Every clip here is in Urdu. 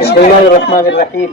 بسم اللہ الرحمن الرحیم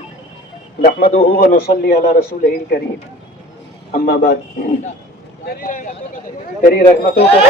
نحمدہ و نصلی علی رسولہ الکریم اما بعد تیری رحمتوں کا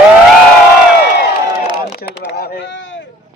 کام چل رہا ہے،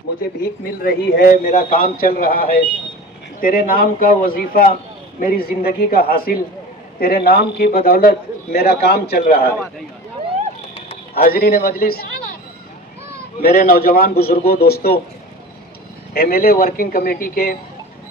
مجھے بھیک مل رہی ہے، میرا کام چل رہا ہے، تیرے نام کا وظیفہ میری زندگی کا حاصل، تیرے نام کی بدولت میرا کام چل رہا ہے۔ حاضرین مجلس، میرے نوجوان بزرگوں، دوستوں، M L A working committee کے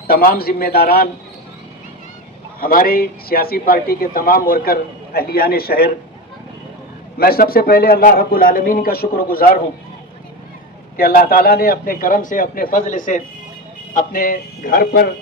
تمام ذمہ داران، ہماری سیاسی پارٹی کے تمام ورکر، اہلیان شہر، میں سب سے پہلے اللہ رب العالمین کا شکر گزار ہوں کہ اللہ تعالیٰ نے اپنے کرم سے، اپنے فضل سے اپنے گھر پر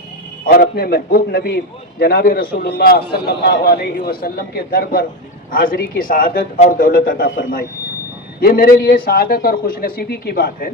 اور اپنے محبوب نبی جناب رسول اللہ صلی اللہ علیہ وسلم کے در پر حاضری کی سعادت اور دولت عطا فرمائی۔ یہ میرے لیے سعادت اور خوش نصیبی کی بات ہے۔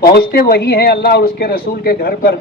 پہنچتے وہی ہیں اللہ اور اس کے رسول کے گھر پر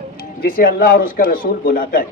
جسے اللہ اور اس کا رسول بلاتا ہے،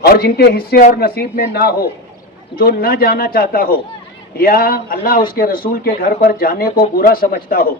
اور جن کے حصے اور نصیب میں نہ ہو، جو نہ جانا چاہتا ہو یا اللہ اس کے رسول کے گھر پر جانے کو برا سمجھتا ہو،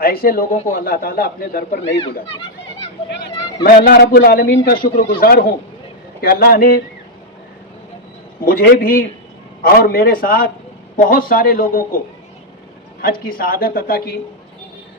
ایسے لوگوں کو اللہ تعالیٰ اپنے در پر نہیں بلاتے۔ میں اللہ رب العالمین کا شکر گزار ہوں کہ اللہ نے مجھے بھی اور میرے ساتھ بہت سارے لوگوں کو حج کی سعادت عطا کی،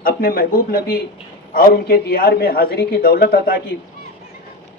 اپنے محبوب نبی اور ان کے دیار میں حاضری کی دولت عطا کی۔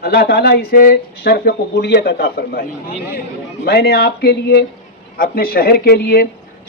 اللہ تعالیٰ اسے شرف قبولیت عطا فرمائے۔ میں نے آپ کے لیے، اپنے شہر کے لیے،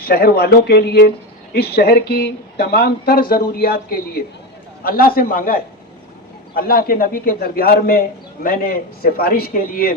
شہر والوں کے لیے، اس شہر کی تمام تر ضروریات کے لیے اللہ سے مانگا ہے۔ اللہ کے نبی کے دربار میں نے سفارش کے لیے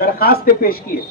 درخواست پیش کی ہے۔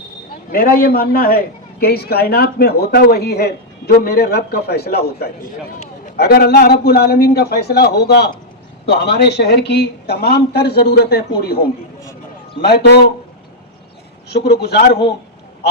میرا یہ ماننا ہے کہ اس کائنات میں ہوتا وہی ہے جو میرے رب کا فیصلہ ہوتا ہے۔ اگر اللہ رب العالمین کا فیصلہ ہوگا تو ہمارے شہر کی تمام تر ضرورتیں پوری ہوں گی۔ میں تو شکر گزار ہوں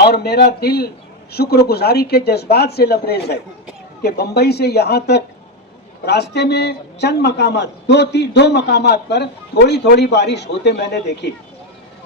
اور میرا دل شکر گزاری کے جذبات سے لبریز ہے کہ بمبئی سے یہاں تک راستے میں چند مقامات، دو مقامات پر تھوڑی تھوڑی بارش ہوتے میں نے دیکھی،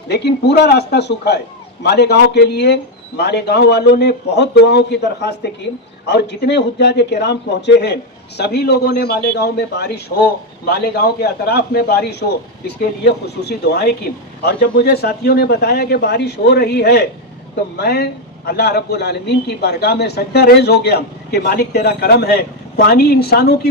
لیکن پورا راستہ سوکھا ہے۔ مالیگاؤں کے لیے مالیگاؤں والوں نے بہت دعاؤں کی درخواستیں کی، اور جتنے حجاج کرام پہنچے ہیں سبھی لوگوں نے مالیگاؤں میں بارش ہو، مالیگاؤں کے اطراف میں بارش ہو، اس کے لیے خصوصی دعائیں کی۔ اور جب مجھے ساتھیوں نے بتایا کہ بارش ہو رہی ہے تو میں اللہ رب العالمین کی بارگاہ میں سجدہ ریز ہو گیا کہ مالک تیرا کرم ہے۔ پانی انسانوں کی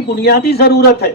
بنیادی ضرورت ہے،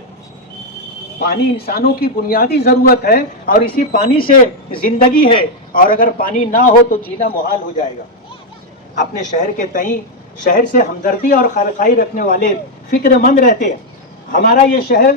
پانی انسانوں کی بنیادی ضرورت ہے، اور اسی پانی سے زندگی ہے، اور اگر پانی نہ ہو تو جینا محال ہو جائے گا۔ اپنے شہر کے تئیں، شہر سے ہمدردی اور خیرخواہی رکھنے والے فکر مند رہتے ہیں۔ ہمارا یہ شہر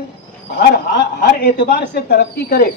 ہر اعتبار سے ترقی کرے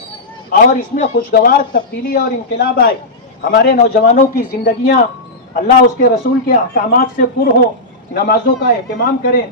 اور اس میں خوشگوار تبدیلی اور انقلاب آئے۔ ہمارے نوجوانوں کی زندگیاں اللہ اس کے رسول کے احکامات سے پر ہوں، نمازوں کا اہتمام کریں۔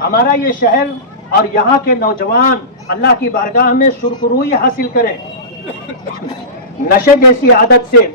ہمارا یہ شہر اور یہاں کے نوجوان اللہ کی بارگاہ میں سرخروئی حاصل کریں، نشے جیسی عادت سے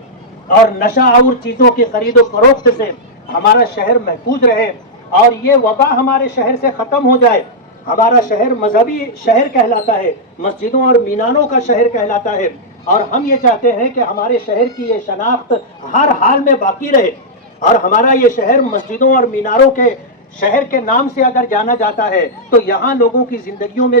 اور نشہ آور چیزوں کی خرید و فروخت سے ہمارا شہر محفوظ رہے، اور یہ وبا ہمارے شہر سے ختم ہو جائے۔ ہمارا شہر مذہبی شہر کہلاتا ہے، مسجدوں اور میناروں کا شہر کہلاتا ہے، اور ہم یہ چاہتے ہیں کہ ہمارے شہر کی یہ شناخت ہر حال میں باقی رہے، اور ہمارا یہ شہر مسجدوں اور میناروں کے شہر کے نام سے اگر جانا جاتا ہے تو یہاں لوگوں کی زندگیوں میں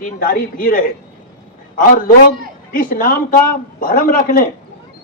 دینداری بھی رہے، اور لوگ اس نام کا بھرم رکھ لیں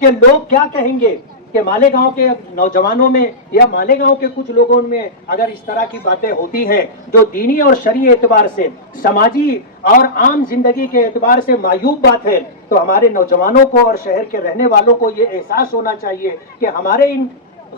کہ لوگ کیا کہیں گے، کہ مالیگاؤں کے نوجوانوں میں یا مالیگاؤں کے کچھ لوگوں میں اگر اس طرح کی باتیں ہوتی ہیں جو دینی اور شرعی اعتبار سے، سماجی اور عام زندگی کے اعتبار سے معیوب بات ہے، تو ہمارے نوجوانوں کو اور شہر کے رہنے والوں کو یہ احساس ہونا چاہیے کہ ہمارے ان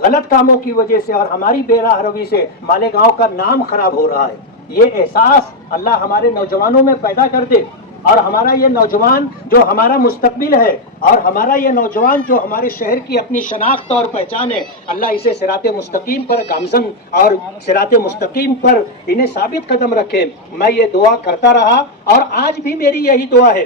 غلط کاموں کی وجہ سے اور ہماری بے راہ روی سے مالیگاؤں کا نام خراب ہو رہا ہے۔ یہ احساس اللہ ہمارے نوجوانوں میں پیدا کر دے، اور ہمارا یہ نوجوان جو ہمارا مستقبل ہے، اور ہمارا یہ نوجوان جو ہمارے شہر کی اپنی شناخت اور پہچان ہے، اللہ اسے صراط مستقیم پر گامزن اور صراط مستقیم پر انہیں ثابت قدم رکھے۔ میں یہ دعا کرتا رہا، اور آج بھی میری یہی دعا ہے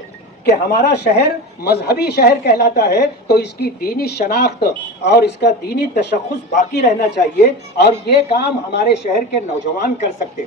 کہ ہمارا شہر مذہبی شہر کہلاتا ہے تو اس کی دینی شناخت اور اس کا دینی تشخص باقی رہنا چاہیے، اور یہ کام ہمارے شہر کے نوجوان کر سکتے۔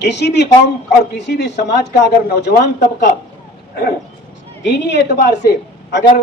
کسی بھی قوم اور کسی بھی سماج کا اگر نوجوان طبقہ دینی اعتبار سے اگر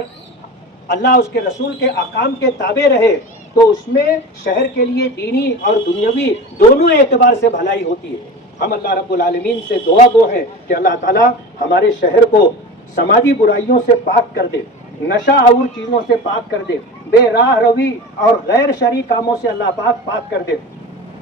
اللہ اس کے رسول کے احکام کے تابع رہے تو اس میں شہر کے لیے دینی اور دنیاوی دونوں اعتبار سے بھلائی ہوتی ہے۔ ہم اللہ رب العالمین سے دعا گو ہیں کہ اللہ تعالیٰ ہمارے شہر کو سماجی برائیوں سے پاک کر دے، نشہ اور چیزوں سے پاک کر دے، بے راہ روی اور غیر شرعی کاموں سے اللہ پاک پاک کر دے۔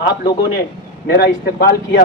آپ لوگوں نے میرا استقبال کیا،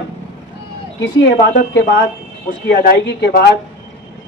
کسی عبادت کے بعد، اس کی ادائیگی کے بعد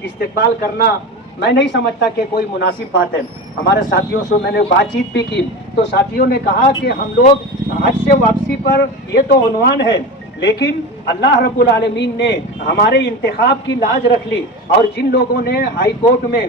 استقبال کرنا میں نہیں سمجھتا کہ کوئی مناسب بات ہے۔ ہمارے ساتھیوں سے میں نے بات چیت بھی کی تو ساتھیوں نے کہا کہ ہم لوگ حج سے واپسی پر یہ تو عنوان ہے، لیکن اللہ رب العالمین نے ہمارے انتخاب کی لاج رکھ لی، اور جن لوگوں نے ہائی کورٹ میں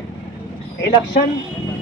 الیکشن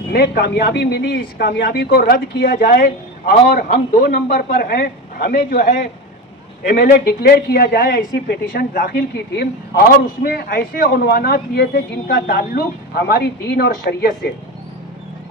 میں کامیابی ملی، اس کامیابی کو رد کیا جائے اور ہم 2 نمبر پر ہیں، ہمیں جو ہے ایم ایل اے ڈکلیئر کیا جائے، ایسی پیٹیشن داخل کی تھی، اور اس میں ایسے عنوانات لیے تھے جن کا تعلق ہماری دین اور شریعت سے،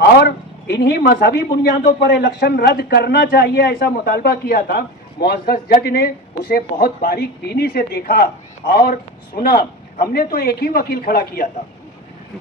اور انہی مذہبی بنیادوں پر الیکشن رد کرنا چاہیے، ایسا مطالبہ کیا تھا۔ معزز جج نے اسے بہت باریک بینی سے دیکھا اور سنا۔ ہم نے تو ایک ہی وکیل کھڑا کیا تھا،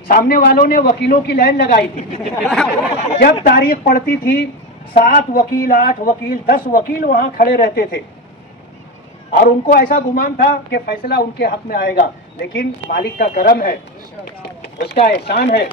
سامنے والوں نے وکیلوں کی لائن لگائی تھی۔ جب تاریخ پڑتی تھی 7 وکیل، 8 وکیل، 10 وکیل وہاں کھڑے رہتے تھے، اور ان کو ایسا گمان تھا کہ فیصلہ ان کے حق میں آئے گا، لیکن مالک کا کرم ہے، اس کا احسان ہے،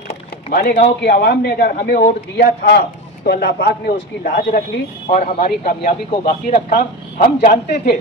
مالیگاؤں کی عوام نے اگر ہمیں ووٹ دیا تھا تو اللہ پاک نے اس کی لاج رکھ لی اور ہماری کامیابی کو باقی رکھا۔ ہم جانتے تھے،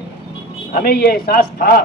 ہمیں یہ احساس تھا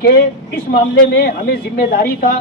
کہ اس معاملے میں ہمیں ذمہ داری کا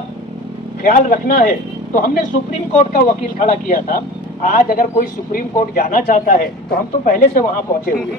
خیال رکھنا ہے، تو ہم نے سپریم کورٹ کا وکیل کھڑا کیا تھا۔ آج اگر کوئی سپریم کورٹ جانا چاہتا ہے تو ہم تو پہلے سے وہاں پہنچے ہوئے۔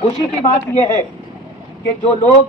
خوشی کی بات یہ ہے کہ جو لوگ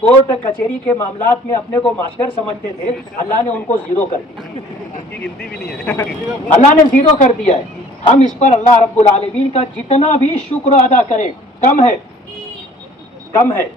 کورٹ کچہری کے معاملات میں اپنے کو ماسٹر سمجھتے تھے، اللہ نے ان کو زیرو کر دیا، اللہ نے زیرو کر دیا ہے۔ ہم اس پر اللہ رب العالمین کا جتنا بھی شکر ادا کریں کم ہے، کم ہے۔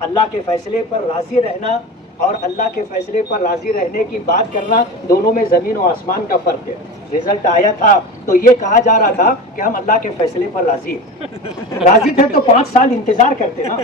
اللہ کے فیصلے پر راضی رہنا اور اللہ کے فیصلے پر راضی رہنے کی بات کرنا، دونوں میں زمین و آسمان کا فرق ہے۔ رزلٹ آیا تھا تو یہ کہا جا رہا تھا کہ ہم اللہ کے فیصلے پر راضی ہیں۔ راضی تھے تو 5 سال انتظار کرتے نا۔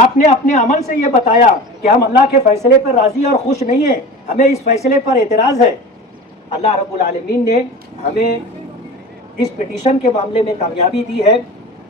آپ نے اپنے عمل سے یہ بتایا کہ ہم اللہ کے فیصلے پر راضی اور خوش نہیں ہیں، ہمیں اس فیصلے پر اعتراض ہے۔ اللہ رب العالمین نے ہمیں اس پٹیشن کے معاملے میں کامیابی دی ہے،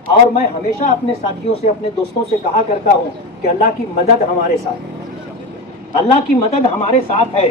اور میں ہمیشہ اپنے ساتھیوں سے، اپنے دوستوں سے کہا کرتا ہوں کہ اللہ کی مدد ہمارے ساتھ ہے، اللہ کی مدد ہمارے ساتھ ہے،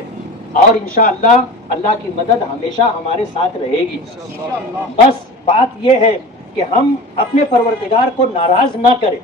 اور انشاءاللہ اللہ کی مدد ہمیشہ ہمارے ساتھ رہے گی۔ بس بات یہ ہے کہ ہم اپنے پروردگار کو ناراض نہ کریں،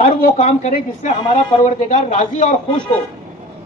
ہر وہ کام کریں جس سے ہمارا پروردگار راضی اور خوش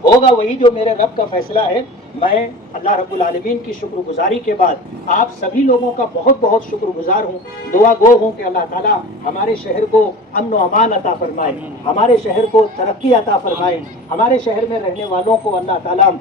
ہوگا وہی جو میرے رب کا فیصلہ ہے۔ میں اللہ رب العالمین کی شکر گزاری کے بعد آپ سبھی لوگوں کا بہت بہت شکر گزار ہوں، دعا گو ہوں کہ اللہ تعالیٰ ہمارے شہر کو امن و امان عطا فرمائے، ہمارے شہر کو ترقی عطا فرمائے، ہمارے شہر میں رہنے والوں کو اللہ تعالیٰ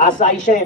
آسائشیں،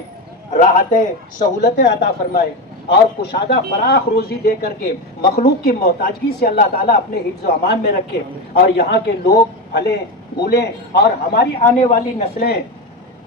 راحتیں، سہولتیں عطا فرمائے، اور کشادہ فراخ روزی دے کر کے مخلوق کی محتاجگی سے اللہ تعالیٰ اپنے حفظ و امان میں رکھے، اور یہاں کے لوگ پھلیں پھولیں اور ہماری آنے والی نسلیں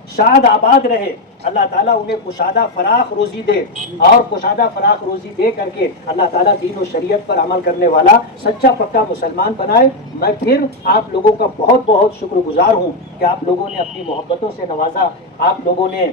شاد آباد رہے۔ اللہ تعالیٰ انہیں کشادہ فراخ روزی دے، اور کشادہ فراخ روزی دے کر کے اللہ تعالیٰ دین و شریعت پر عمل کرنے والا سچا پکا مسلمان بنائے۔ میں پھر آپ لوگوں کا بہت بہت شکر گزار ہوں کہ آپ لوگوں نے اپنی محبتوں سے نوازا، آپ لوگوں نے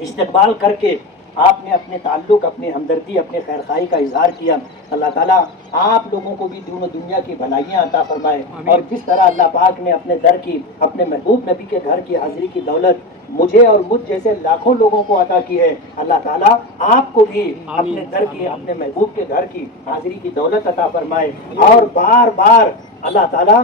استقبال کر کے آپ نے اپنے تعلق، اپنی ہمدردی، اپنے خیرخواہی کا اظہار کیا۔ اللہ تعالیٰ آپ لوگوں کو بھی دین و دنیا کی بھلائیاں عطا فرمائے، اور جس طرح اللہ پاک نے اپنے در کی، اپنے محبوب نبی کے گھر کی حاضری کی دولت مجھے اور مجھ جیسے لاکھوں لوگوں کو عطا کی ہے، اللہ تعالیٰ آپ کو بھی اپنے در کی، اپنے محبوب کے گھر کی حاضری کی دولت عطا فرمائے، اور بار بار اللہ تعالیٰ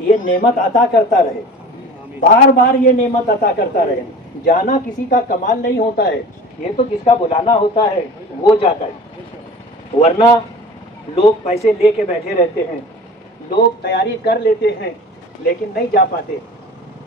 یہ نعمت عطا کرتا رہے، بار بار یہ نعمت عطا کرتا رہے۔ جانا کسی کا کمال نہیں ہوتا ہے، یہ تو جس کا بلانا ہوتا ہے وہ جاتا ہے، ورنہ لوگ پیسے لے کے بیٹھے رہتے ہیں، لوگ تیاری کر لیتے ہیں لیکن نہیں جا پاتے،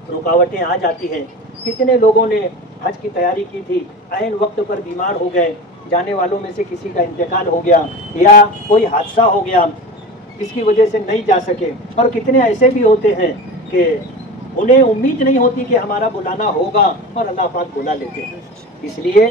رکاوٹیں آ جاتی ہیں۔ کتنے لوگوں نے حج کی تیاری کی تھی، عین وقت پر بیمار ہو گئے، جانے والوں میں سے کسی کا انتقال ہو گیا یا کوئی حادثہ ہو گیا، اس کی وجہ سے نہیں جا سکے، اور کتنے ایسے بھی ہوتے ہیں کہ انہیں امید نہیں ہوتی کہ ہمارا بلانا ہوگا اور اللہ پاک بلا لیتے ہیں۔ اس لیے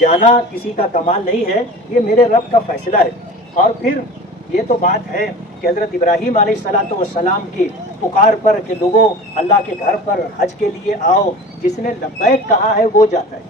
جانا کسی کا کمال نہیں ہے، یہ میرے رب کا فیصلہ ہے۔ اور پھر یہ تو بات ہے کہ حضرت ابراہیم علیہ السلام کی پکار پر کہ لوگوں اللہ کے گھر پر حج کے لیے آؤ، جس نے لبیک کہا ہے وہ جاتا ہے،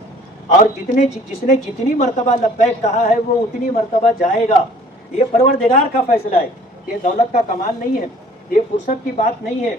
اور جس نے جتنی مرتبہ لبیک کہا ہے وہ اتنی مرتبہ جائے گا۔ یہ پروردگار کا فیصلہ ہے، یہ دولت کا کمال نہیں ہے، یہ فرصت کی بات نہیں ہے۔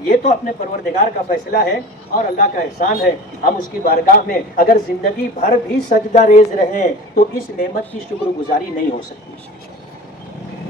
یہ تو اپنے پروردگار کا فیصلہ ہے اور اللہ کا احسان ہے. ہم اس کی بارگاہ میں اگر زندگی بھر بھی سجدہ ریز رہیں تو اس نعمت کی شکر گزاری نہیں ہو سکتی.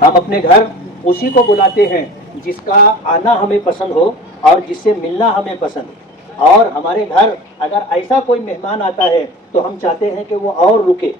ہم اپنے گھر اسی کو بلاتے ہیں جس کا آنا ہمیں پسند ہو اور جس سے ملنا ہمیں پسند ہو. اور ہمارے گھر اگر ایسا کوئی مہمان آتا ہے تو ہم چاہتے ہیں کہ وہ اور رکے,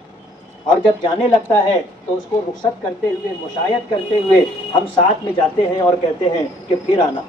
اور جب جانے لگتا ہے تو اس کو رخصت کرتے ہوئے, مشایعت کرتے ہوئے ہم ساتھ میں جاتے ہیں اور کہتے ہیں کہ پھر آنا,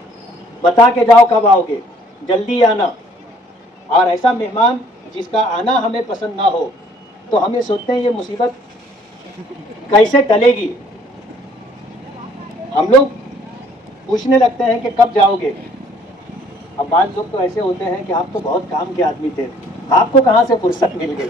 بتا کے جاؤ کب آؤ گے, جلدی آنا. اور ایسا مہمان جس کا آنا ہمیں پسند نہ ہو تو ہم یہ سوچتے ہیں یہ مصیبت کیسے ٹلے گی. ہم لوگ پوچھنے لگتے ہیں کہ کب جاؤ گے. اب بعض لوگ تو ایسے ہوتے ہیں کہ آپ تو بہت کام کے آدمی تھے, آپ کو کہاں سے فرصت مل گئی.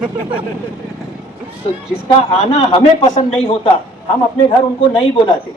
تو جس کا آنا ہمیں پسند نہیں ہوتا ہم اپنے گھر ان کو نہیں بلاتے.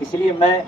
اس لیے میں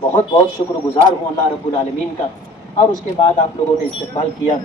بہت بہت شکر گزار ہوں اللہ رب العالمین کا. اور اس کے بعد آپ لوگوں نے استقبال کیا.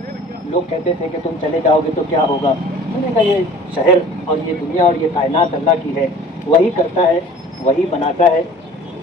لوگ کہتے تھے کہ تم چلے جاؤ گے تو کیا ہوگا. میں نے کہا یہ شہر اور یہ دنیا اور یہ کائنات اللہ کی ہے, وہی کرتا ہے, وہی بناتا ہے,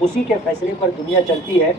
اسی کے فیصلے پر دنیا چلتی ہے.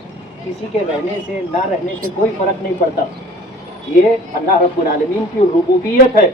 کسی کے رہنے سے نہ رہنے سے کوئی فرق نہیں پڑتا. یہ اللہ رب العالمین کی ربوبیت ہے.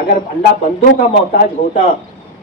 اگر اللہ بندوں کا محتاج ہوتا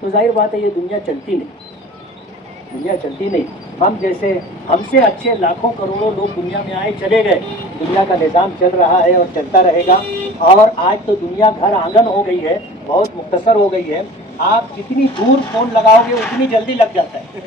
تو ظاہر بات ہے یہ دنیا چلتی نہیں, دنیا چلتی نہیں. ہم سے اچھے لاکھوں کروڑوں لوگ دنیا میں آئے چلے گئے, دنیا کا نظام چل رہا ہے اور چلتا رہے گا. اور آج تو دنیا گھر آنگن ہو گئی ہے, بہت مختصر ہو گئی ہے. آپ جتنی دور فون لگاؤ گے اتنی جلدی لگ جاتا ہے.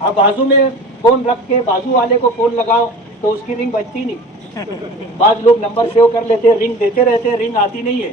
اب بازو میں فون رکھ کے بازو والے کو فون لگاؤ تو اس کی رنگ بجتی نہیں. بعض لوگ نمبر سیو کر لیتے, رنگ دیتے رہتے, رنگ آتی نہیں ہے.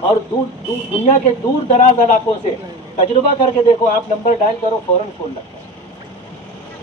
اور دنیا کے دور دراز علاقوں سے تجربہ کر کے دیکھو, آپ نمبر ڈائل کرو فوراً فون لگتا ہے.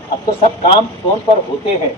اب تو سب کام فون پر ہوتے ہیں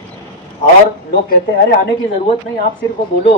اور لوگ کہتے ہیں ارے آنے کی ضرورت نہیں, آپ صرف بولو,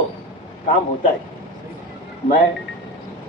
کام ہوتا ہے. میں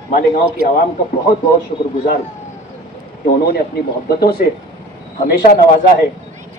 مالیگاؤں کی عوام کا بہت بہت شکر گزار ہوں کہ انہوں نے اپنی محبتوں سے ہمیشہ نوازا ہے,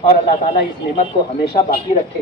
اور اللہ تعالیٰ اس نعمت کو ہمیشہ باقی رکھے.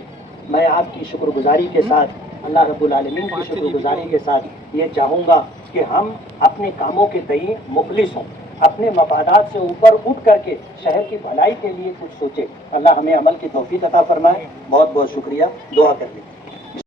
میں آپ کی شکر گزاری کے ساتھ, اللہ رب العالمین کی شکر گزاری کے ساتھ یہ چاہوں گا کہ ہم اپنے کاموں کے تئیں مخلص ہوں, اپنے مفادات سے اوپر اٹھ کر کے شہر کی بھلائی کے لیے کچھ سوچیں. اللہ ہمیں عمل کی توفیق عطا فرمائے. بہت بہت شکریہ, دعا کر لیں.